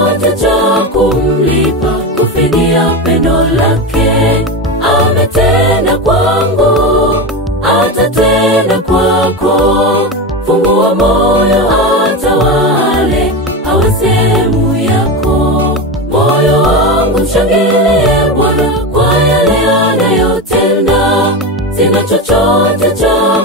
chochote cha kumlipa, kufidia pendo lake. Ametenda kwangu, atatenda kwako. Fungua moyo atawale, awe sehemu yako. Moyo wangu mshangilie Bwana kwa yale anayotenda. Sina chochote cha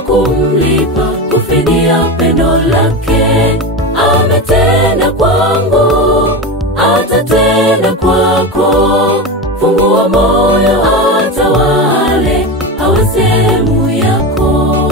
kumlipa, kufidia pendo lake. Ametenda kwangu, atatenda kwako. Fungua moyo atawale, awe sehemu yako.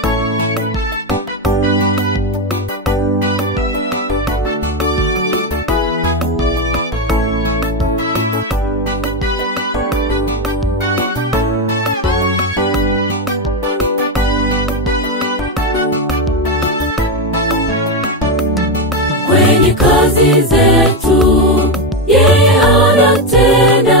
Kwenye kazi zetu yeye anatenda,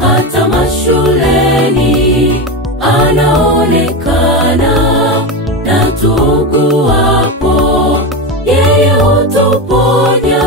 hata mashuleni anaonekana. Na tuuguapo yeye hutuponya,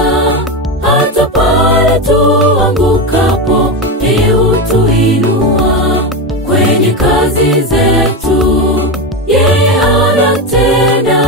hata pale tuangukapo yeye hutuinua. Kwenye kazi zetu yeye anatenda,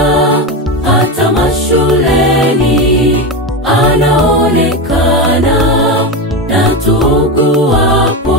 hata mashuleni anaonekana. Na tuuguapo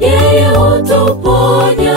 yeye hutuponya,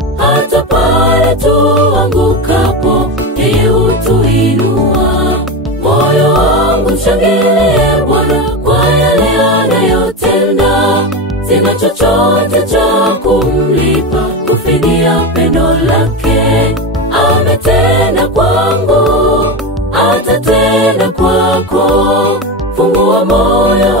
hata pale tuangukapo yeye hutuinua. Moyo wangu mshangilie Bwana kwa yale anayotenda. Sina chochote cha kumlipa, kufidia pendo lake. Ametenda kwangu, atatenda kwako. Fungua moyo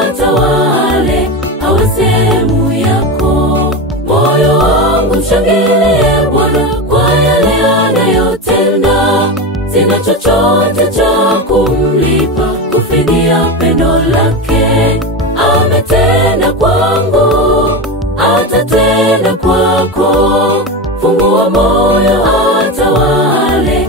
atawale, awe sehemu yako. Moyo wangu mshangilie Bwana kwa yale anayotenda. Sina chochote cha kumlipa, kufidia pendo lake. Ametenda kwangu, atatenda kwako. Fungua moyo atawale,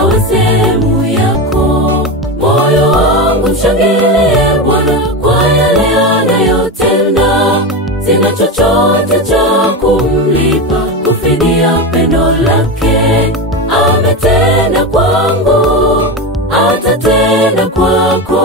awe sehemu yako. Moyo wangu mshangilie Bwana kwa yale anayotenda. Sina chochote cha kumlipa, kufidia pendo lake. Ametenda kwangu, atatenda kwako.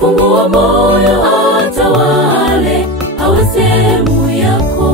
Fungua moyo atawale, awe sehemu yako.